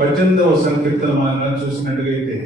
18వ సంకీర్తన మనం చూసినట్టుగైతే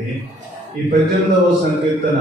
ఈ 18వ సంకీర్తన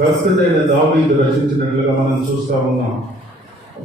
భక్తుడైన దావీదు రచించినట్లుగా మనం చూస్తూ ఉన్నాం.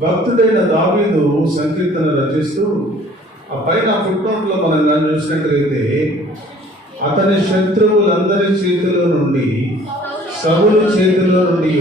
భక్తుడైన దావీదు సంకీర్తన రచిస్తూ ఆ పైన ఫుట్నోట్లో మనం కానీ చూసినట్లయితే అతని శత్రువులందరి చేతిలో నుండి, సౌలు చేతిలో నుండి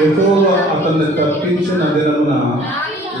యెహోవా అతన్ని తప్పించిన దినమున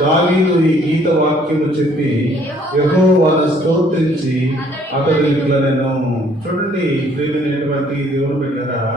దావీదు ఈ గీత వాక్యము చెప్పి యెహోవాను స్తోత్రించి అతడు ఇట్లా నేను చూడండి. ప్రియమైనటువంటి దేవుని బిడ్డలారా,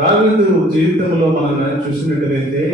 దావీదు జీవితంలో మనం చూసినట్టుగైతే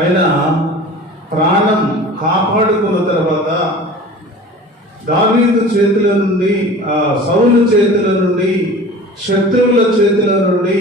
ఆయన ప్రాణం కాపాడుకున్న తర్వాత దావీదు చేతుల నుండి, సౌలు చేతుల నుండి, శత్రువుల చేతుల నుండి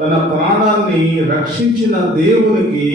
తన ప్రాణాన్ని రక్షించిన దేవునికి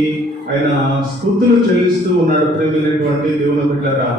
ఆయన స్తుతులు చెల్లిస్తూ ఉన్నాడు. ప్రేమైనటువంటి దేవుని బిడ్డలారా,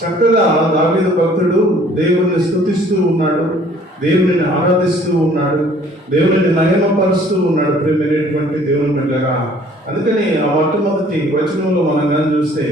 చక్కగా దావీదు భక్తుడు దేవుని స్తుతిస్తూ ఉన్నాడు, దేవుని ఆరాధిస్తూ ఉన్నాడు, దేవుని మహిమపరుస్తూ ఉన్నాడు. ప్రేమైనటువంటి దేవుని బిడ్డలారా, అందుకని ఆ మొట్టమొదటి వచనంలో మనం కానీ చూస్తే,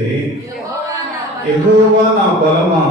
యెహోవా నా బలమా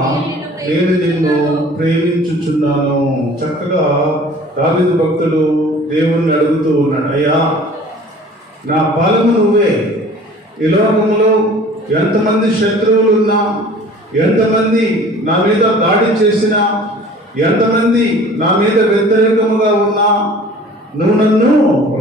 నేను నిన్ను ప్రేమించుచున్నాను. చక్కగా దావీదు భక్తుడు దేవుణ్ణి అడుగుతూ ఉన్నాడు, అయ్యా నా బలము నువ్వే. ఈ లోకంలో ఎంతమంది శత్రువులు ఉన్నా, ఎంతమంది నా మీద దాడి చేసినా, ఎంతమంది నా మీద వ్యతిరేకముగా ఉన్నా, నువ్వు నన్ను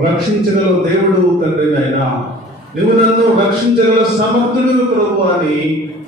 రక్షించగలవు దేవుడు తండ్రి నాయన, నువ్వు నన్ను రక్షించగల సమర్థుడు ప్రభు అని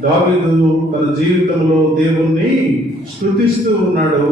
దావీదు తన జీవితంలో దేవుణ్ణి స్తుతిస్తూ ఉన్నాడు,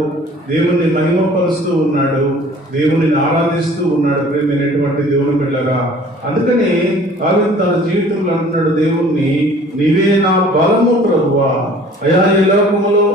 దేవుణ్ణి మహిమపరుస్తూ ఉన్నాడు, దేవుని ఆరాధిస్తూ ఉన్నాడు. ప్రేమైనటువంటి దేవుని బిడ్డలారా, అందుకని దావీదు తన జీవితంలో అంటున్నాడు దేవుణ్ణి, నీవే నా బలము ప్రభువా. అయా ఈ లోకములో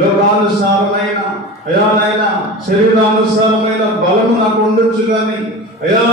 లోకానుసారమైన, అయా నాయన శరీరానుసారమైన బలము నాకు ఉండొచ్చు కానీ, అయా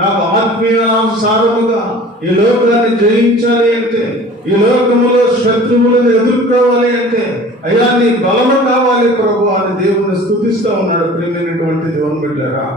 నాకు ఆత్మీయానుసారముగా ఈ లోకాన్ని జయించాలి అంటే, ఈ లోకములో శత్రువులను ఎదుర్కోవాలి అంటే, అయ్యా నీ బలము కావాలి ప్రభు అని దేవుని స్తుతిస్తూ ఉన్నాడు. ప్రియమైనటువంటి దేవుని బిడ్డలారా,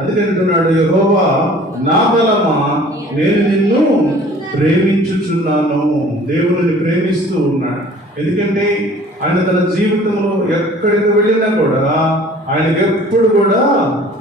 అందుకంటున్నాడు, యెహోవా నా బలమా నేను నిన్ను ప్రేమించుచున్నాను. దేవుని ప్రేమిస్తూ ఉన్నాడు. ఎందుకంటే ఆయన తన జీవితంలో ఎక్కడికి వెళ్ళినా కూడా ఆయనకి ఎప్పుడు కూడా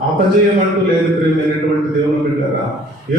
అపజయం అంటూ లేదు. ప్రియమైనటువంటి దేవుని బిడ్డలారా,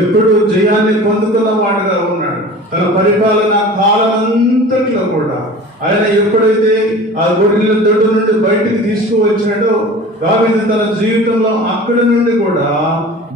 ఎప్పుడు జయాన్ని పొందుతున్న వాడుగా ఉన్నాడు. తన పరిపాలన కాలం అంతట్లో కూడా ఆయన ఎప్పుడైతే ఆ గొర్రెల దొడ్డు నుండి బయటికి తీసుకువచ్చినాడో దావీదు తన జీవితంలో అక్కడి నుండి కూడా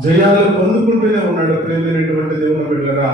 జయాలు పొందుకుంటూనే ఉన్నాడు. ప్రియమైనటువంటి దేవుని బిడ్డలారా,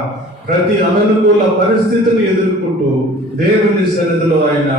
ప్రతి అననుకూల పరిస్థితిని ఎదుర్కొంటూ దేవుని సన్నిధిలో ఆయన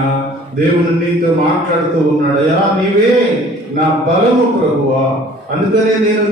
దేవుని నీతో మాట్లాడుతూ ఉన్నాడు, అయ్యా నీవే నా బలము ప్రభువా, అందుకనే నేను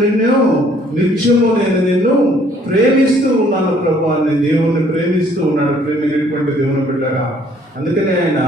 నిత్యము నిన్ను ప్రేమిస్తూ ఉన్నాను ప్రభు అని దేవుణ్ణి ప్రేమిస్తూ ఉన్నాడు. ప్రేమైనటువంటి దేవుని బిడ్డలారా, అందుకనే ఆయన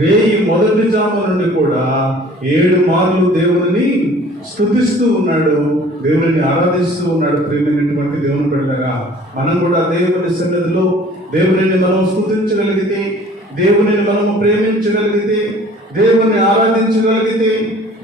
రేయి మొదటి జాము నుండి కూడా 7 మార్లు దేవుని స్తుతిస్తూ ఉన్నాడు, దేవుని ఆరాధిస్తూ ఉన్నాడు. ప్రేమైనటువంటి దేవుని బిడ్డలారా, మనం కూడా దేవుని సన్నిధిలో దేవుని మనం స్తుతించగలిగితే, దేవుని మనము ప్రేమించగలిగితే, దేవుని ఆరాధించగలిగితే,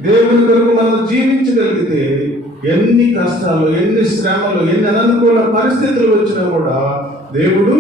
దేవుని కొరకు మనం జీవించగలిగితే, ఎన్ని కష్టాలు, ఎన్ని శ్రమలు, ఎన్ని అననుకూల పరిస్థితులు వచ్చినా కూడా దేవుడు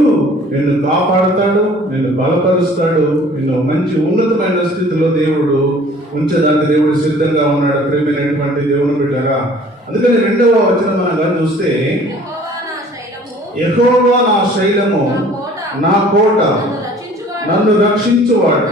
నిన్ను కాపాడుతాడు, నిన్ను బలపరుస్తాడు, నిన్ను మంచి ఉన్నతమైన స్థితిలో దేవుడు ఉంచడానికి దేవుడు సిద్ధంగా ఉన్నాడు. ప్రేమైనటువంటి దేవుని బిడ్డలారా, అందుకని 2వ వచనం మనం కానీ చూస్తే, యెహోవా నా శైలము, నా కోట, నన్ను రక్షించువాడు,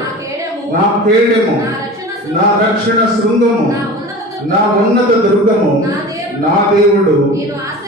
నా కేడెము, నా రక్షణ శృంగము, నా ఉన్నత దుర్గము, నా దేవుడు,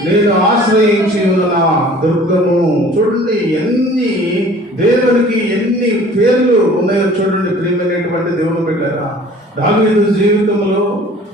నేను ఆశ్రయించి ఉన్న నా దుర్గము. చూడండి ఎన్ని దేవునికి ఎన్ని పేర్లు ఉన్నాయో చూడండి. ప్రియమైనటువంటి దేవుని బిడ్డలారా, దావీదు జీవితంలో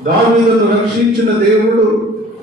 దావీదును రక్షించిన దేవుడు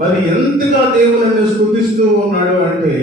మరి ఎంతగా దేవుని స్తుతిస్తూ ఉన్నాడు అంటే,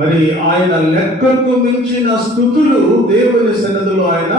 మరి ఆయన లెక్కకు మించిన స్తుతులు దేవుని సన్నిధిలో ఆయన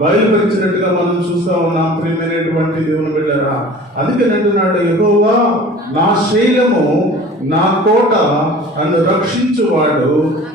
బయలుపరిచినట్టుగా మనం చూస్తూ ఉన్నాం. ప్రియమైనటువంటి దేవుని బిడ్డలారా, అందుకని అంటున్నాడు, యెహోవా నా శైలము, నా కోట, నన్ను రక్షించువాడు,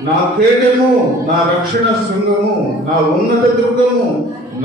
నా కేడెము, నా రక్షణ శృంగము, నా ఉన్నత దుర్గము,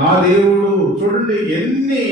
నా దేవుడు. చూడండి ఎన్ని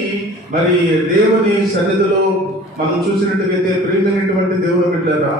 మరి దేవుని సన్నిధిలో మనం చూసినట్టుగైతే ప్రియమైనటువంటి దేవుని బిడ్డలారా,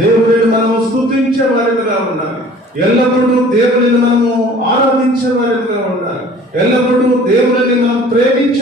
దేవుని మనము స్తుతించే వారిగా ఉండాలి, ఎల్లప్పుడూ దేవుని మనము ఆరాధించే వారిగా ఉండాలి, ఎల్లప్పుడూ దేవుని మనం ప్రేమించే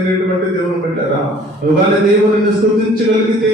ప్రేమైనటువంటి దేవుని పెట్టారా? నువ్వు కానీ దేవుని స్తుతించగలిగితే,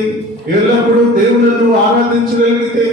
ఎల్లప్పుడూ దేవుని ఆరాధించగలిగితే,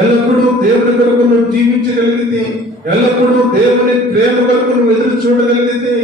ఎల్లప్పుడూ దేవుని కొరకు నువ్వు జీవించగలిగితే, ఎల్లప్పుడూ దేవుని ప్రేమ కొరకు నువ్వు ఎదురు చూడగలిగితే,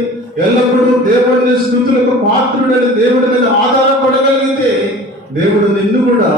ఎల్లప్పుడూ దేవుని స్తుతులకు పాత్రుడని దేవుడి మీద ఆధారపడగలిగితే, దేవుడు నిన్ను కూడా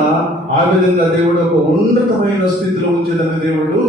ఆ విధంగా దేవుడు ఒక ఉన్నతమైన స్థితిలో ఉంచేదని దేవుడు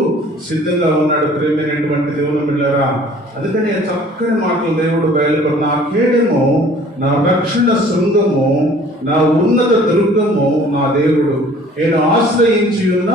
సిద్ధంగా ఉన్నాడు. ప్రేమైనటువంటి దేవుని బిడ్డలారా, అందుకని చక్కని మాటలు దేవుడు బయలుపడి, నా కేడము, నా రక్షణ శృంగము, నా ఉన్నత దుర్గము నా దేవుడు, నేను ఆశ్రయించి ఉన్న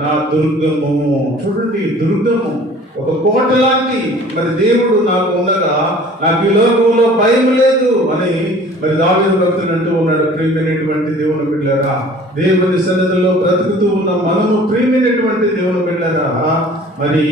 నా దుర్గము. చూడండి, దుర్గము ఒక కోట లాంటి మరి దేవుడు నాకు ఉండగా నాకు ఈ లోకంలో భయం లేదు అని మరి దావీదు భక్తుడు అంటూ ఉన్నాడు. ప్రియమైనటువంటి దేవుని బిడ్డలారా, దేవుని సన్నిధిలో బ్రతుకుతూ ఉన్న మనము ప్రియమైనటువంటి దేవుని బిడ్డలారా, మరి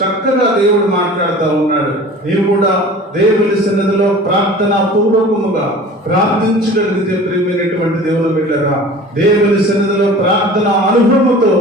చక్కగా దేవుడు మాట్లాడుతూ ఉన్నాడు. నీవు కూడా దేవుని సన్నిధిలో ప్రార్థనా పూర్వకముగా ప్రార్థించగలిగితే, ప్రియమైనటువంటి దేవుని బిడ్డలారా, దేవుని సన్నిధిలో ప్రార్థన అనుభవంతో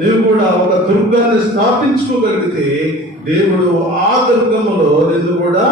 నీవు కూడా ఒక దుర్గాన్ని స్థాపించుకోగలిగితే, దేవుడు ఆ దుర్గములో నిన్ను కూడా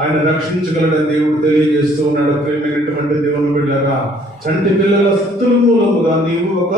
ఆయన రక్షించగలడని దేవుడు తెలియజేస్తూ ఉన్నాడు. ప్రేమైనటువంటి దేవుని బిడ్డలారా, చంటి పిల్లల స్తుతుల మూలముగా నీవు ఒక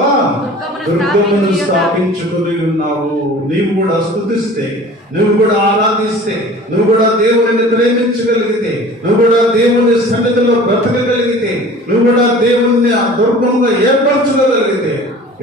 దుర్గమును స్థాపించుకొని ఉన్నావు. నీవు కూడా స్తుతిస్తే, నువ్వు కూడా ఆరాధిస్తే, నువ్వు కూడా దేవుని ప్రేమించగలిగితే, నువ్వు కూడా దేవుని సన్నిధిలో బ్రతకగలిగితే, నువ్వు కూడా దేవుణ్ణి ఆ దుర్గముగా ఏర్పరచుకోగలిగితే,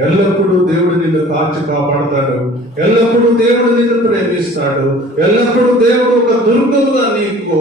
ఎల్లప్పుడూ దేవుడు నిన్ను కాచి కాపాడతాడు. ఎల్లప్పుడూ దేవుడు నిన్ను ప్రేమిస్తాడు. ఎల్లప్పుడూ దేవుడు ఒక దుర్గముగా నీకు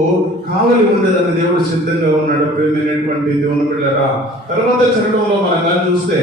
కావలి ఉండేదని దేవుడు సిద్ధంగా ఉన్నాడు. ప్రేమైనటువంటి దేవుని బిడ్డలారా, తర్వాత చరణంలో మనం చూస్తే,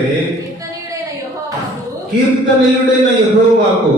కీర్తనీయుడైన యెహోవాకు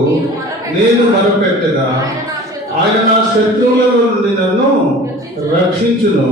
నేను మొరపెట్టగా ఆయన నా శత్రువుల నుండి నన్ను రక్షించును.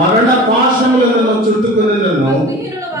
మరణ పాశములను నన్ను చుట్టుకుని నన్ను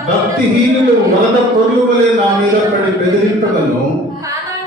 భక్తిహీనులు వరద పొర్లు వలె నా మీద పడి బెదిరింపగను.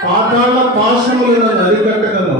పాతాళ పాశములను అరికట్టగను.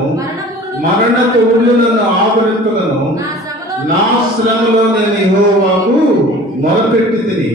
మరణపు ఊళ్ళు నన్ను ఆవరింపగను. నా శ్రమలో నేను యెహోవాకు మొరపెట్టి తిని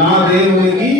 నా దేవునికి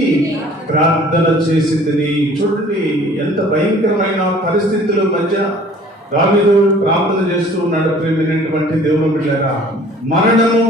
ప్రార్థన చేసి తిని. చూడండి, ఎంత భయంకరమైన పరిస్థితుల మధ్య దావీదు ప్రార్థన చేస్తూ ఉన్నాడు. ప్రేమైనటువంటి దేవుని బిడ్డలారా, మరణము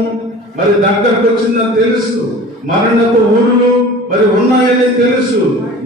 మరి దగ్గరకు వచ్చిందని తెలుసు, మరణపు ఊరులు మరి ఉన్నాయని తెలుసు,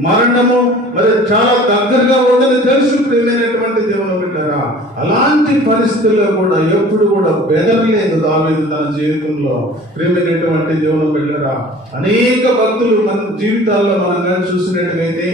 మరణము మరి చాలా దగ్గరగా ఉందని తెలుసు. ప్రియమైనటువంటి దేవుని బిడ్డలారా, అలాంటి పరిస్థితుల్లో కూడా ఎప్పుడు కూడా బెదరలేదు దావీదు తన జీవితంలో. ప్రియమైనటువంటి దేవుని బిడ్డలారా, అనేక భక్తులు మన జీవితాల్లో మనం కానీ చూసినట్టుగైతే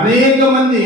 అనేక మంది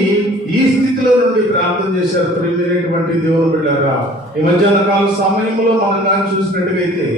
ఈ స్థితిలో నుండి ప్రార్థన చేశారు. ప్రియమైనటువంటి దేవుని బిడ్డలారా, ఈ మధ్యాహ్న కాల సమయంలో మనం కానీ చూసినట్టుగైతే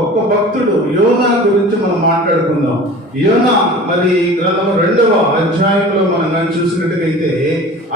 ఒక్క భక్తుడు యోనా గురించి మనం మాట్లాడుకుందాం. యోనా మరి గ్రంథం 2వ అధ్యాయంలో మనం కానీ చూసినట్టుగైతే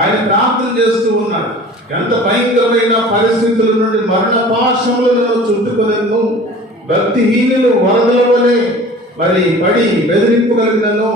ఆయన ప్రార్థన చేస్తూ ఉన్నాడు. ఎంత భయంకరమైన పరిస్థితుల నుండి మరణ పాశములను చుట్టుకొనను, భక్తిహీనులు వరదల వలె మరి పడి బెదిరింపగలిగినను,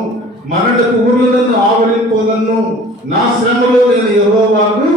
మరణపు ఊర్లను ఆవరింపగలను. నా శ్రమలో నేను యెహోవాకు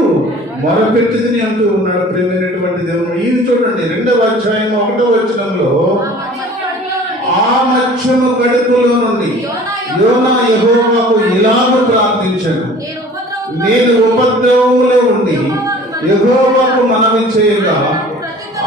మొరపెట్టింది అంటూ ఉన్నాడు. ప్రియమైనటువంటి దేవుడు, ఇది చూడండి 2వ అధ్యాయం 1వ వచనంలో, ఆ మత్స్యము కడుపులో నుండి యోనా యెహోవాకు ఇలాగ ప్రార్థించాను, నేను ఉపద్రవములో ఉండి యెహోవాకు మనవి చేయగా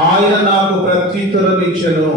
ఆయన నాకు ప్రత్యుత్తరం ఇచ్చెను.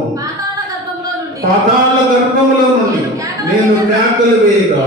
పాతాళ గర్భములో నుండి నేను కేకలు వేయగా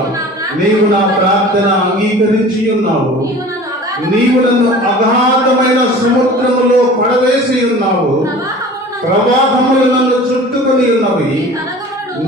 నీవు నా ప్రార్థన అంగీకరించి ఉన్నావు. నీవు నన్ను అగాధమైన సముద్రములో పడవేసి ఉన్నావు. ప్రవాహములు నన్ను చుట్టుకొని ఉన్నవి.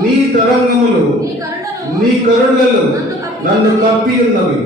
నీ తరంగములు నీ కరుణలు నన్ను కప్పి ఉన్నవి.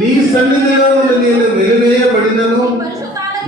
నీ సన్నిధిలో నుండి నేను వెలివేయబడినను,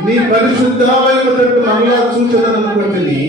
నీ పరిశుద్ధాలయము తట్టు మరలా చూచదనను బట్టి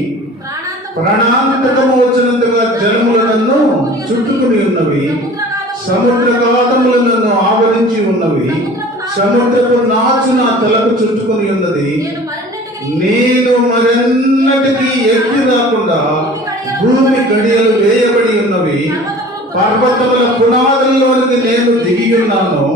ప్రాణాంతకము వచ్చినంతగా జలములు నన్ను చుట్టుకుని ఉన్నవి. సముద్రగాధములు నన్ను ఆవరించి ఉన్నవి. సముద్రపు నాచు నా తలకు చుట్టుకుని ఉన్నది. నేను మరెన్నటికీ ఎక్కి రాకుండా భూమి గడియలు వేయబడి ఉన్నవి. పర్వతముల పునాదుల్లోనికి నేను దిగి ఉన్నాను.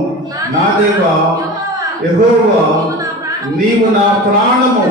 నా దేవా యెహోవా, నీవు నా ప్రాణము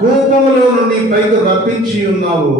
కూపములో నుండి పైకి రప్పించి ఉన్నావు.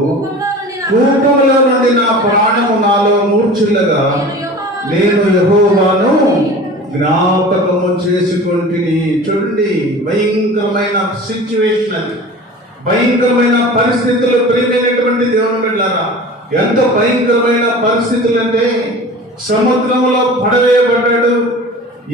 కూపములో నుండి నా ప్రాణము నాలో మూర్ఛిల్లగా నేను యెహోవాను జ్ఞాపకము చేసుకుంటుని. చూడండి, భయంకరమైన సిచ్యువేషన్ అది. భయంకరమైన పరిస్థితులు, ప్రియమైనటువంటి దేవుని బిడ్డలారా, ఎంత భయంకరమైన పరిస్థితులు అంటే సముద్రంలో పడవేయబడ్డాడు.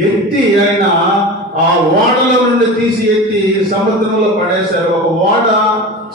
ఎత్తి ఆయన ఆ ఓడలో నుండి తీసి ఎత్తి సముద్రంలో పడేశారు. ఒక ఓడ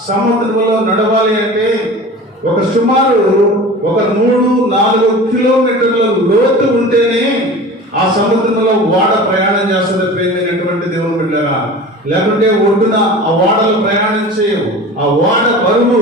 సముద్రంలో నడవాలి అంటే ఒక సుమారు 3-4 కిలోమీటర్ల లోతు ఉంటేనే ఆ సముద్రంలో ఓడ ప్రయాణం చేస్తుంది. ప్రేమైనటువంటి దేవుని బిడ్డలారా, లేకుంటే ఒడ్డున ఆ ఓడలు ప్రయాణం చేయవు. ఆ ఓడ బరువు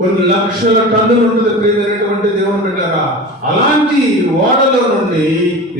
కొన్ని లక్షల టన్నులు ఉంటుంది. ప్రియమైనటువంటి దేవుని బిడ్డలారా, అలాంటి ఓడలో నుండి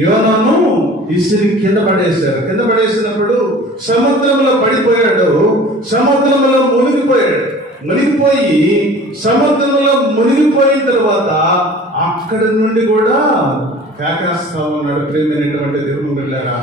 యోనాను ఇసిరి కింద పడేశారు. కింద పడేసినప్పుడు సముద్రంలో పడిపోయాడు. సముద్రంలో మునిగిపోయి సముద్రంలో మునిగిపోయిన తర్వాత అక్కడి నుండి కూడా కేకేస్తా ఉన్నాడు. ప్రియమైనటువంటి దేవుని బిడ్డలారా,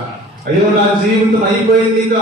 అయ్యో నా జీవితం అయిపోయింది, ఇక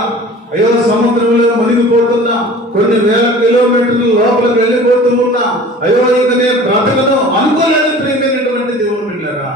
అయ్యో సముద్రంలో మునిగిపోతున్నా, కొన్ని వేల కిలోమీటర్ల లోపలికి వెళ్ళిపోతూ ఉన్నా, అయ్యో ఇక నేను బ్రతకను అనుకోలేదు. ప్రియమైనటువంటి దేవుని బిడ్డలారా,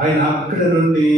ఆయన అక్కడి నుండి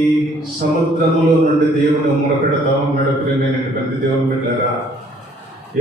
సముద్రములో నుండి దేవుని మొరపెడతా ఉన్నాడు. ప్రియమైనటువంటి దేవుని బిడ్డలారా,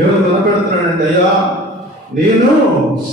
ఎవరు మొరపెడుతున్నాడంటే, అయ్యా నేను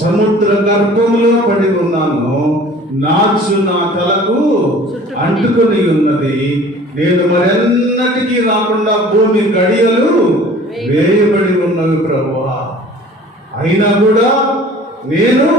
సముద్ర గర్భంలో పడి ఉన్నాను, నాచు నా తలకు అంటుకొని ఉన్నది, నేను మరెన్నటికీ రాకుండా భూమి గడియలు వేయబడి ఉన్నవి ప్రభువా, అయినా కూడా నేను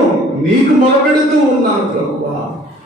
నీకు మొరపెడుతూ ఉన్నాను ప్రభువా,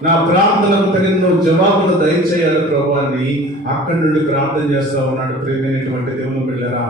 నా ప్రార్థనకు తగిన జవాబులు దయచేయాలి ప్రభు అని అక్కడి నుండి ప్రార్థన చేస్తా ఉన్నాడు. ప్రియమైనటువంటి దేవుని బిడ్డలారా,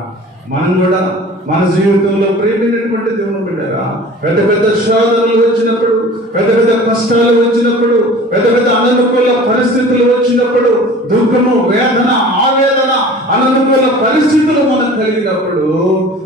మనం కూడా మన జీవితంలో ప్రియమైనటువంటి దేవుని బిడ్డలారా, పెద్ద పెద్ద శోధనలు వచ్చినప్పుడు, పెద్ద పెద్ద కష్టాలు వచ్చినప్పుడు, పెద్ద పెద్ద అననుకూల పరిస్థితులు వచ్చినప్పుడు, దుఃఖము, వేదన, ఆవేదన, అననుకూల పరిస్థితులు మనకు కలిగినప్పుడు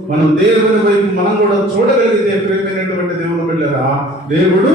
మనం దేవుని వైపు మనం కూడా చూడగలిగితే, ప్రేమైనటువంటి దేవుని బిడ్డలారా, దేవుడు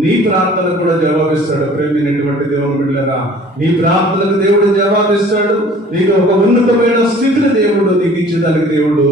నీ ప్రార్థనకు కూడా జవాబిస్తాడు. ప్రేమైనటువంటి దేవుని బిడ్డలారా, నీ ప్రార్థనకు దేవుడు జవాబిస్తాడు. నీకు ఒక ఉన్నతమైన స్థితిని దేవుడు నీకు ఇచ్చేదానికి దేవుడు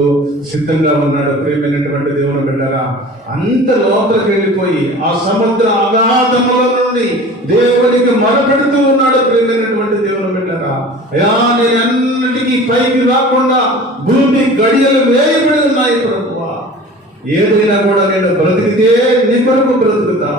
సిద్ధంగా ఉన్నాడు. ప్రేమైనటువంటి దేవుని బిడ్డలారా, అంత లోపలికి వెళ్ళిపోయి ఆ సముద్ర అగాధముల నుండి దేవునికి మొరపెడుతూ ఉన్నాడు. ప్రేమైనటువంటి దేవుని బిడ్డలారా, అయ్యా నేను అన్నిటికీ పైకి రాకుండా భూమి గడియలు వేయబడి ఉన్నాయి ప్రభువా, ఏదైనా కూడా నేను బ్రతికితే నీ కొరకు బ్రతుకుతా,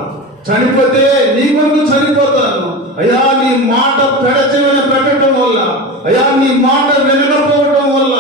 చనిపోతే నీ కొరకు చనిపోతాను. అయ్యా నీ మాట పెడచెవిన పెట్టడం వల్ల, అయ్యా నీ మాట వినకపోవడం వల్ల,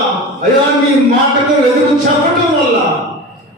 అయ్యా నీ మాటకు ఎదురు చెప్పడం వల్ల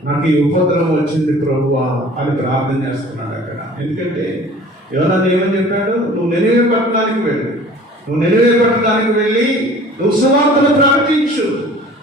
నాకు ఈ ఉపద్రవం వచ్చింది ప్రభువా అని ప్రార్థన చేస్తున్నాడు అక్కడ. ఎందుకంటే యోనా ఏమని చెప్పాడు, నువ్వు నినివే పట్టణానికి వెళ్ళి నువ్వు సువార్తను ప్రకటించు,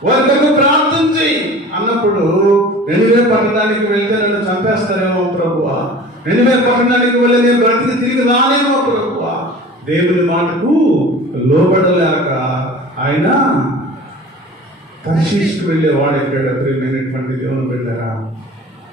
వారికి ప్రార్థన చెయ్యి అన్నప్పుడు, నినివే పట్టణానికి వెళ్తే నన్ను చంపేస్తారేమో ప్రభువా, నినివే పట్టణానికి వెళ్ళి నేను బ్రతికి తిరిగి రానేమో ప్రభువా, దేవుని మాటకు లోబడలేక ఆయన తర్షీషుకు వెళ్ళే వాడెక్కడ. ప్రియమైనటువంటి దేవుని బిడ్డలారా,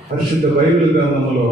పరిశుద్ధ బైబిల్ గ్రంథంలో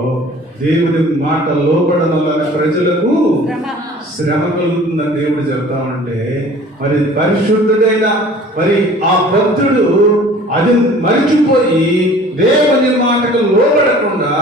దేవుని మాట లోబడడం వల్ల ప్రజలకు శ్రమ కలుగుతుందని దేవుడు చెప్తామంటే, మరి పరిశుద్ధుడైన మరి ఆ భక్తుడు అది మరిచిపోయి దేవుని మాటకు లోబడకుండా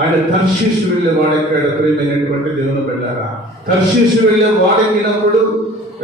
ఆయన తర్షీషు వెళ్ళే వాడెక్కడ. ప్రియమైనటువంటి దేవుని బిడ్డలారా, తర్షీషు వెళ్ళే వాడెక్కినప్పుడు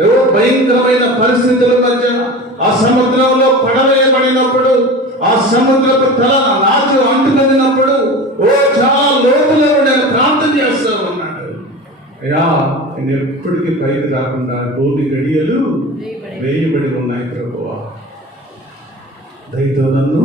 ఏవో భయంకరమైన పరిస్థితుల మధ్య ఆ సముద్రంలో పడవేయబడినప్పుడు, ఆ సముద్రపు తల నాచు అంటుకున్నప్పుడు చాలా లోతులో నేను ప్రార్థన చేస్తా ఉన్నాడు. అయ్యా నేను ఎప్పటికీ పైకి రాకుండా భూమి గడియలు వేయబడి ఉన్నాయి ప్రభువా, దయతో నన్ను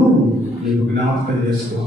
నీవు జ్ఞాపకం చేసుకో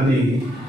అని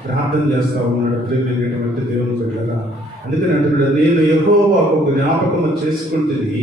ప్రార్థన చేస్తా ఉన్నాడు. ప్రేమైనటువంటి దేవుని బిడ్డలారా, అందుకని అంటున్నాడు, నేను యెహోవాకు జ్ఞాపకం చేసుకుంటుంది,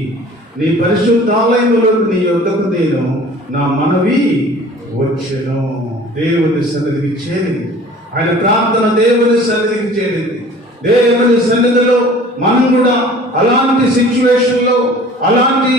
నీ పరిశుద్ధాలయములోకి నీ యొద్దకు నేను నా మనవి వచ్చెను. దేవుని సన్నిధికి చేరింది, ఆయన ప్రార్థన దేవుని సన్నిధికి చేరింది. దేవుని సన్నిధిలో మనం కూడా అలాంటి సిచ్యువేషన్లో, అలాంటి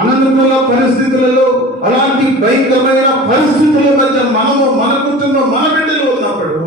అననుకూల పరిస్థితులలో, అలాంటి భయంకరమైన పరిస్థితుల మధ్య మనము, మన కుటుంబం, మన బిడ్డలు ఉన్నప్పుడు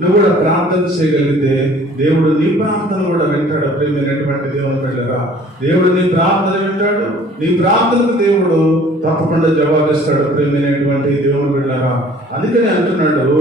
నువ్వు కూడా ప్రార్థన చేయగలిగితే దేవుడు నీ ప్రార్థన కూడా వింటాడు. ప్రియమైనటువంటి దేవుని బిడ్డలారా, దేవుడు నీ ప్రార్థన వింటాడు, నీ ప్రార్థనకు దేవుడు తప్పకుండా జవాబిస్తాడు. ప్రియమైనటువంటి దేవుని బిడ్డలారా, అందుకని అంటున్నాడు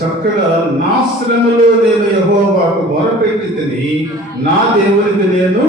చక్కగా, నా శ్రమలో నేను యెహోవాకు మొరపెట్టి తిని, నా దేవునికి నేను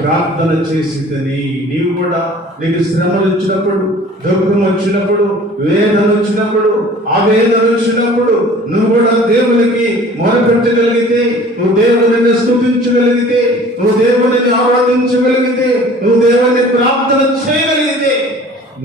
ప్రార్థన చేసి తిని. నీవు కూడా నీకు శ్రమలు వచ్చినప్పుడు, దుఃఖం వచ్చినప్పుడు, వేదన వచ్చినప్పుడు, ఆవేదన వచ్చినప్పుడు నువ్వు కూడా దేవునికి మొరపెట్టగలిగితే, నువ్వు దేవుని స్తుతించగలిగితే, నువ్వు దేవుని ఆరాధించగలిగితే, నువ్వు దేవుని ప్రార్థన చేయగలిగితే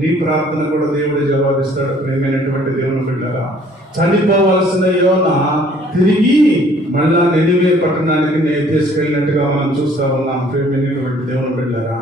నీ ప్రార్థన కూడా దేవుడు జవాబిస్తాడు. ప్రేమైనటువంటి దేవుని బిడ్డలారా, చనిపోవలసిన యోనా తిరిగి మళ్ళా నినివే పట్టణానికి నేను తీసుకెళ్ళినట్టుగా మనం చూస్తా ఉన్నాం. ప్రేమైనటువంటి దేవుని బిడ్డలారా,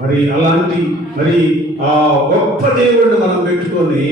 మరి అలాంటి ఆ గొప్ప దేవుడిని మనం పెట్టుకొని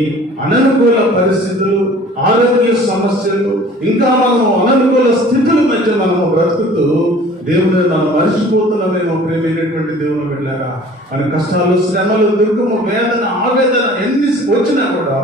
అననుకూల పరిస్థితులు, ఆరోగ్య సమస్యలు, ఇంకా మనం అననుకూల స్థితుల మధ్య మనము బ్రతుకుతూ దేవుని మనం మర్చిపోతున్నామేమో. ప్రేమైనటువంటి దేవుని బిడ్డలారా, మన కష్టాలు, శ్రమలు, దుఃఖము, వేదన, ఆవేదన ఎన్ని వచ్చినా కూడా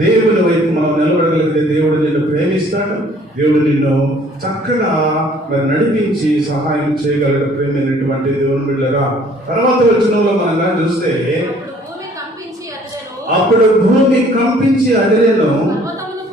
దేవుని వైపు మనం నిలబడగలిగితే దేవుడు నిన్ను ప్రేమిస్తాడు. దేవుడు నిన్ను చక్కగా మరి నడిపించి సహాయం చేయగలడు. ప్రేమైనటువంటి దేవుని బిడ్డలారా, తర్వాత వచనంలో మనం చూస్తే, అప్పుడు భూమి కంపించి అదిరెను,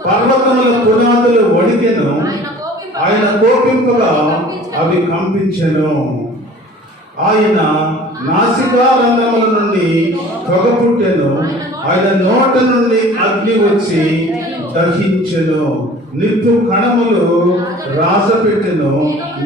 పర్వతముల పునాదులు వణికెను, ఆయన కోపింపగా అవి కంపించెను. ఆయన నాసికారంధ్రముల నుండి పొగ పుట్టెను, ఆయన నోట నుండి అగ్ని వచ్చి దహించెను, నిప్పు కణములు రాసపెట్టెను,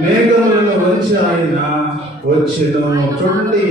మేఘములను వంచి ఆయన వచ్చెను. చూడండి,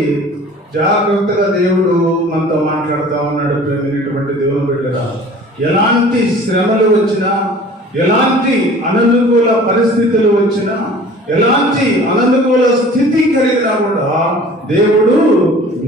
జాగ్రత్తగా దేవుడు మనతో మాట్లాడుతూ ఉన్నాడు. ప్రేమైనటువంటి దేవుని బిడ్డలారా, ఎలాంటి శ్రమలు వచ్చినా, ఎలాంటి అననుకూల పరిస్థితులు వచ్చినా, ఎలాంటి అననుకూల స్థితి కలిగినా కూడా దేవుడు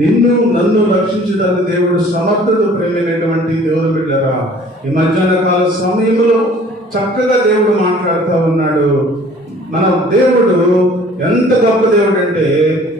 నిన్ను నన్ను రక్షించడానికి దేవుడు సమర్థుడు. ప్రేమైనటువంటి దేవుని బిడ్డలారా, ఈ మధ్యాహ్న కాల సమయంలో చక్కగా దేవుడు మాట్లాడుతూ ఉన్నాడు. మన దేవుడు ఎంత గొప్ప దేవుడు అంటే,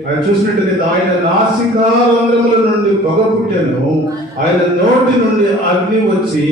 ఆయన చూసినట్టు ఆయన నాసికారంధ్రముల నుండి పొగ పుట్టెను, ఆయన నోటి నుండి అగ్ని వచ్చి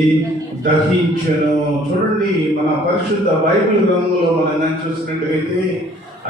దహించెను. చూడండి, మన పరిశుద్ధ బైబిల్ గ్రంథంలో మనం చూసినట్టుగైతే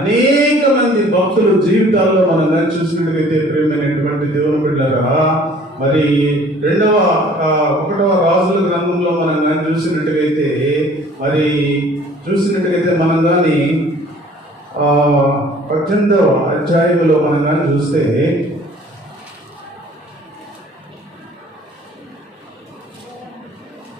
అనేక మంది భక్తుల జీవితాల్లో మనం చూసినట్టుగైతే, ప్రేమైనటువంటి దేవుని బిడ్డలారా, మరి 1వ రాజుల గ్రంథంలో మనం చూసినట్టుగైతే మనం కానీ 18వ అధ్యాయంలో మనం కానీ చూస్తే,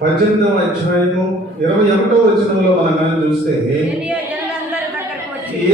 పద్దెనిమిదవ అధ్యాయము 21వ వచనంలో మనం కానీ చూస్తే,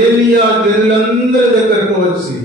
ఏలియా జనులందరి దగ్గరకు వచ్చి,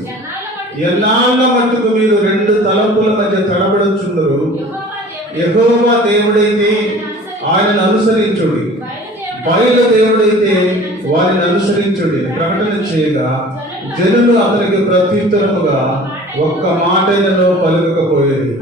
ఎన్నాళ్ళ మట్టుకు మీరు 2 తలంపుల మధ్య తడబడుచుందరు, యెహోవా దేవుడైతే ఆయనను అనుసరించుడి, బయలు దేవుడైతే వారిని అనుసరించుడి ప్రకటన చేయగా, జనులు అతనికి ప్రత్యుత్తరముగా ఒక్క మాటైనను పలుకకపోయేది.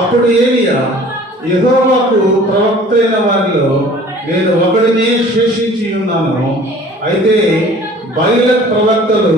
అప్పుడు ఏలియా, యెహోవాకు ప్రవక్త అయిన వారిలో నేను ఒకడినే శేషించి ఉన్నాను, అయితే బయల ప్రవక్తలు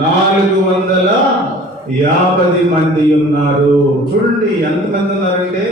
450 మంది ఉన్నారు. చూడండి, ఎంతమంది ఉన్నారంటే,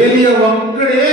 ఏలియా ఒక్కడే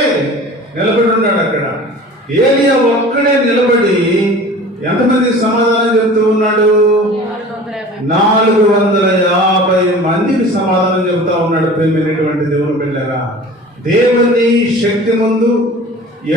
నిలబడి ఉన్నాడు. అక్కడ ఏలియా ఒక్కడే నిలబడి ఎంతమంది సమాధానం చెప్తూ ఉన్నాడు? 450 మందికి సమాధానం చెబుతా ఉన్నాడు. ప్రేమైనటువంటి దేవుని బిడ్డలారా, దేవుని శక్తి ముందు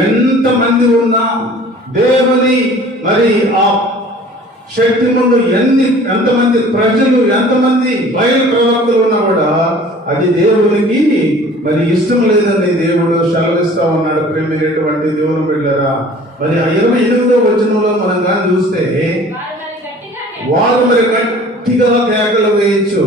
ఎంతమంది ఉన్నా, దేవుని ఆ శక్తి ముందు ఎంతమంది ప్రజలు, ఎంతమంది బయలు ప్రవక్తలు ఉన్నా కూడా అది దేవునికి ఇష్టం లేదని దేవుడు సెలవిస్తా ఉన్నాడు. ప్రేమైనటువంటి దేవుని బిడ్డలారా, 28వ వచనంలో మనం కానీ చూస్తే, వారు గట్టిగా కేకలు వేయచ్చు,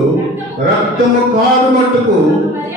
రక్తము కారు మట్టుకు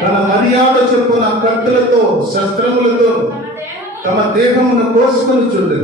తన మర్యాద చొప్పున కత్తులతో, శస్త్రములతో తమ దేహమును కోసుకొని చూడదు.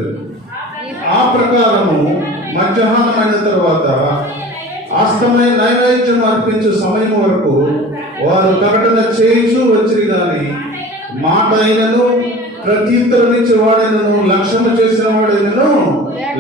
ఆ ప్రకారము మధ్యాహ్నమైన తర్వాత అస్తమయ నైవేద్యం అర్పించే సమయం వరకు వారు ప్రకటన చేయించు వచ్చిరి గాని మాట అయినను, ప్రత్యుత్తరమిచ్చే వాడైనను, లక్ష్యము చేసిన వాడైనను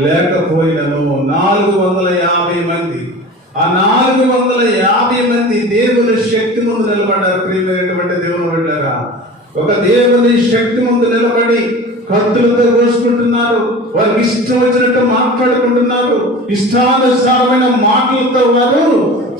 లేకపోయినను. 450 మంది. ఆ 450 మంది దేవుని శక్తి ముందు నిలబడ్డారు. ప్రియమైనటువంటి దేవుని బిడ్డలారా, ఒక దేవుని శక్తి ముందు నిలబడి కత్తులతో కోసుకుంటున్నారు, వారికి ఇష్టం వచ్చినట్టు మాట్లాడుకుంటున్నారు, ఇష్టానుసారమైన మాటలతో వారు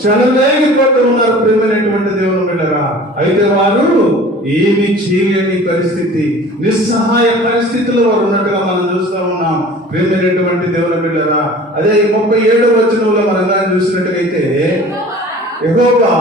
చెలరేగిపోతూ ఉన్నారు. ప్రియమైనటువంటి దేవుని బిడ్డలారా, అయితే వారు ఏమి చేయలేని పరిస్థితి, నిస్సహాయ పరిస్థితిలో వారు ఉన్నట్టుగా మనం చూస్తా ఉన్నాం. ప్రియమైనటువంటి దేవుని బిడ్డలారా, అదే 37వ వచనంలో మనం కానీ చూసినట్టుగైతే, యెహోవా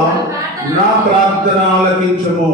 నా ప్రార్థన ఆలకించుము.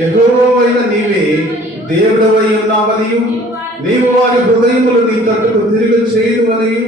యెహోవావైన నీవే దేవుడవై ఉన్నావనియు నీవు వారి హృదయములు నీ తట్టుకు తిరిగి చేయువనియు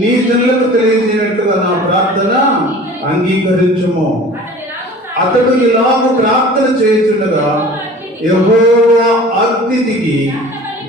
నీ జనులకు తెలియజేయనట్లుగా నా ప్రార్థన అంగీకరించుము. అతడు ఇలాగూ ప్రార్థన చేయుచుండగా యెహోవా అగ్ని దిగి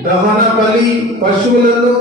దహన బలి పశువులను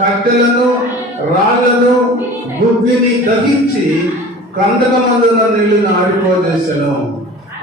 కట్టెలను రాళ్లను గుగ్గిని దహించి కందకమందున నీళ్లను ఆడిపోజేసెను.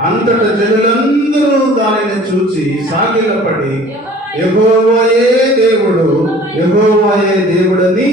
అంతట జనులందరూ దానిని చూచి సాగిలపడి యెహోవాయే దేవుడు, యెహోవాయే దేవుడని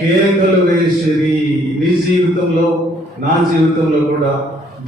కేకలు వేసిరి. నీ జీవితంలో నా జీవితంలో కూడా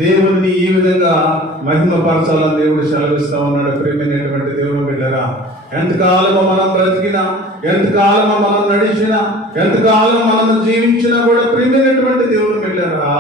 దేవుడిని ఈ విధంగా మహిమపరచాలని దేవుడు సెలవిస్తా ఉన్నాడు. ప్రేమైనటువంటి దేవుని బిడ్డరా, ఎంతకాలము మనం బ్రతికినా, ఎంతకాలము మనం నడిచినా, ఎంతకాలం మనం జీవించినా కూడా ప్రేమైనటువంటి దేవుని బిడ్డరా,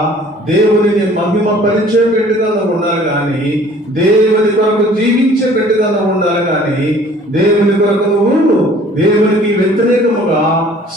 దేవుడిని మహిమ పరిచే బిడ్డగా ఉండాలి కానీ, దేవుని కొరకు జీవించే బిడ్డగా ఉండాలి కానీ, దేవుని కొరకు నువ్వు దేవునికి వ్యతిరేకముగా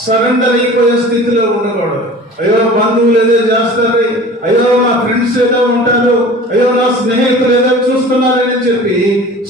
సరెండర్ అయిపోయే స్థితిలో ఉండకూడదు. అయ్యో బంధువులు ఏదో చేస్తారు, అయ్యో నా ఫ్రెండ్స్ ఏదో ఉంటారు, అయ్యో నా స్నేహితులు ఏదో చూస్తున్నారని చెప్పి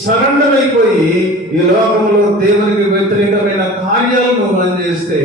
సరెండర్ అయిపోయి ఈ లోకంలో దేవునికి వ్యతిరేకమైన కార్యాలను మనం చేస్తే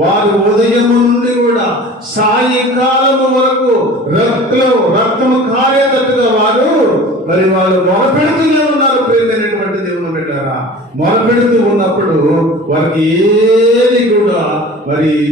వారు ఉదయం నుండి కూడా సాయంకాలము వరకు రక్తము కారేటట్టుగా వారు మొరపెడుతూనే ఉన్నారు. ప్రేమైనటువంటి దేవుని బిడ్డలారా, మొరపెడుతూ ఉన్నప్పుడు వారికి ఏది కూడా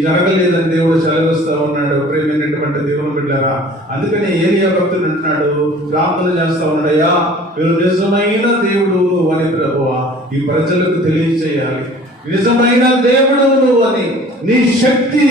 జరగలేదని దేవుడు సెలవిస్తా ఉన్నాడు. ప్రేమైనటువంటి దేవుని బిడ్డలారా, అందుకని ఏలియా భక్తుడు అంటున్నాడు, ప్రార్థన చేస్తా ఉన్నాడు, అయ్యా మీరు నిజమైన దేవుడు నువ్వు అని ప్రభువా ఈ ప్రజలకు తెలియచేయాలి. నిజమైన దేవుడు నువ్వు అని, నీ శక్తి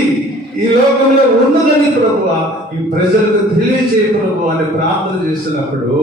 ఈ లోకంలో ఉన్నదని ప్రభువా ఈ ప్రజలకు తెలియచేయ ప్రభు అని ప్రార్థన చేసినప్పుడు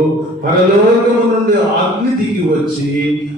పరలోకము నుండి అగ్ని దిగి వచ్చి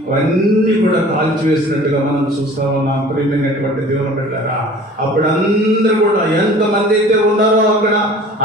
అవన్నీ కూడా కాల్చివేసినట్టుగా మనం చూస్తా ఉన్నాం. ప్రియమైనటువంటి దేవుని బిడ్డలారా, అప్పుడు అందరూ కూడా ఎంతమంది అయితే ఉన్నారో అక్కడ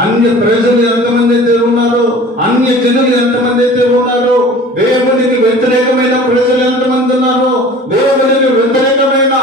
అన్య ప్రజలు ఎంతమంది అయితే ఉన్నారో, అన్య జనులు ఎంతమంది అయితే ఉన్నారో, దేవునికి వ్యతిరేకమైన ప్రజలు ఎంతమంది ఉన్నారో, దేవునికి వ్యతిరేకమైన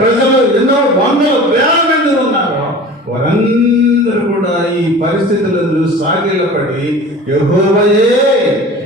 ప్రజలు ఎన్నో వందల వేల మంది ఉన్నారో, వారందరూ కూడా ఈ పరిస్థితులను సాగిలపడి యెహోవాయే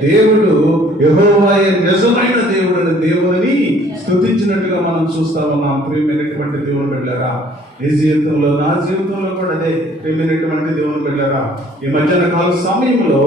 దేవుడు, యెహోవాయే నిజమైన దేవుడు దేవుని స్తుతించినట్టుగా మనం చూస్తా ఉన్నాం. ప్రియమైనటువంటి దేవుని బిడ్డలారా, నీ జీవితంలో నా జీవితంలో కూడా అదే. ప్రియమైనటువంటి దేవుని బిడ్డలారా, ఈ మధ్యాహ్న కాల సమయంలో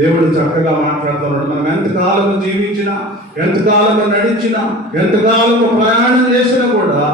దేవుడు చక్కగా మాట్లాడుతున్నాడు. మనం ఎంతకాలము జీవించినా, ఎంతకాలము నడిచినా, ఎంతకాలము ప్రయాణం చేసినా కూడా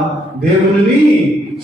దేవుని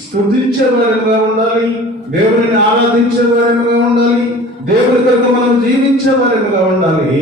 స్తుతించే వారిగా ఉండాలి, దేవుని ఆరాధించే వారిగా ఉండాలి, దేవుని కొరకు మనం జీవించే వారిగా ఉండాలి.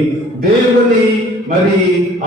దేవుని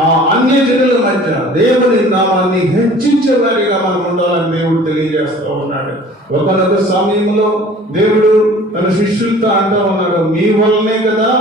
ఆ అన్య జనుల మధ్య దేవుని నామాన్ని హెచ్చించే వారిగా మనం ఉండాలని దేవుడు తెలియజేస్తూ ఉన్నాడు. ఒకనొక సమయంలో దేవుడు తన శిష్యులతో అంటూ ఉన్నాడు, మీ వల్లనే కదా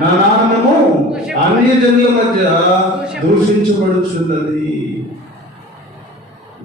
నా నామము అన్య జనుల మధ్య దూషించబడుచున్నది.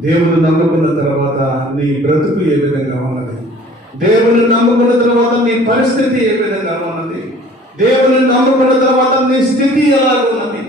దేవుని నమ్ముకున్న తర్వాత నీ బ్రతుకు ఏ విధంగా ఉన్నది, దేవుని నమ్ముకున్న తర్వాత నీ పరిస్థితి ఏ విధంగా ఉన్నది, దేవుని నమ్ముకున్న తర్వాత నీ స్థితి ఎలాగున్నది,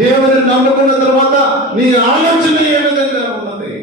దేవుని నమ్ముకున్న తర్వాత నీ ఆలోచన ఏ విధంగా ఉన్నది,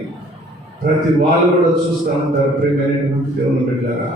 ప్రతి వాళ్ళు కూడా చూస్తూ ఉంటారు. ప్రియమైనటువంటి దేవుని బిడ్డలారా,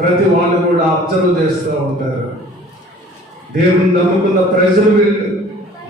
ప్రతి వాళ్ళు కూడా అబ్జర్వ్ చేస్తూ ఉంటారు. దేవుని నమ్ముకున్న ప్రజలు వీళ్ళు,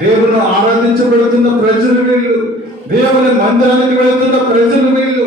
దేవుని ఆరాధించబడుతున్న ప్రజలు వీళ్ళు, దేవుని మందిరానికి వెళుతున్న ప్రజలు వీళ్ళు,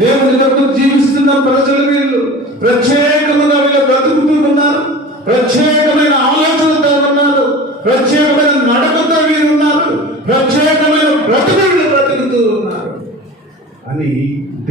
దేవుని కొరకు జీవిస్తున్న ప్రజలు వీళ్ళు. ప్రత్యేకముగా వీళ్ళు బ్రతుకుతూ ఉన్నారు, ప్రత్యేకమైన ఆలోచనతో ఉన్నారు, ప్రత్యేకమైన నడకతో వీరు ఉన్నారు, ప్రత్యేకమైన బ్రతుకులు బ్రతుకుతూ ఉన్నారు అని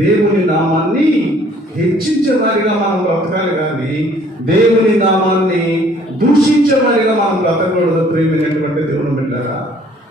దేవుని నామాన్ని హెచ్చించే వారిగా మనం బ్రతకాలి కానీ దేవుని నామాన్ని దూషించే వారిగా మనం బ్రతకూడదు. ప్రియమైనటువంటి దేవుని బిడ్డలారా,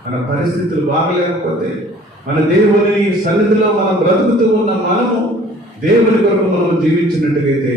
మన పరిస్థితులు బాగలేకపోతే, మన దేవుని సన్నిధిలో మనం బ్రతుకుతూ ఉన్న మనము దేవుని కొరకు మనం జీవించినట్టుగైతే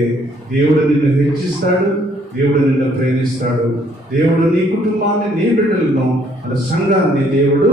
దేవుడు నిన్ను హెచ్చిస్తాడు, దేవుడు నిన్ను ప్రేమిస్తాడు. దేవుడు నీ కుటుంబాన్ని, నీ బిడ్డలను, మన సంఘాన్ని దేవుడు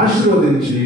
ఆశీర్వదించి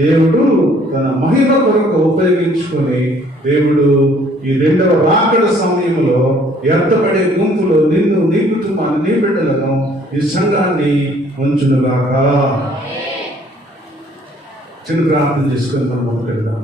దేవుడు తన మహిమ కొరకు ఉపయోగించుకొని దేవుడు ఈ రెండవ రాకడ సమయంలో ఎత్తపడే గుంపులో నిన్ను, నీ కుటుంబాన్ని, నీ బిడ్డలను, ఈ సంఘాన్ని ఉంచునుగాక. చిన్న ప్రార్థన చేసుకొని మనం మొదలు పెడదాం.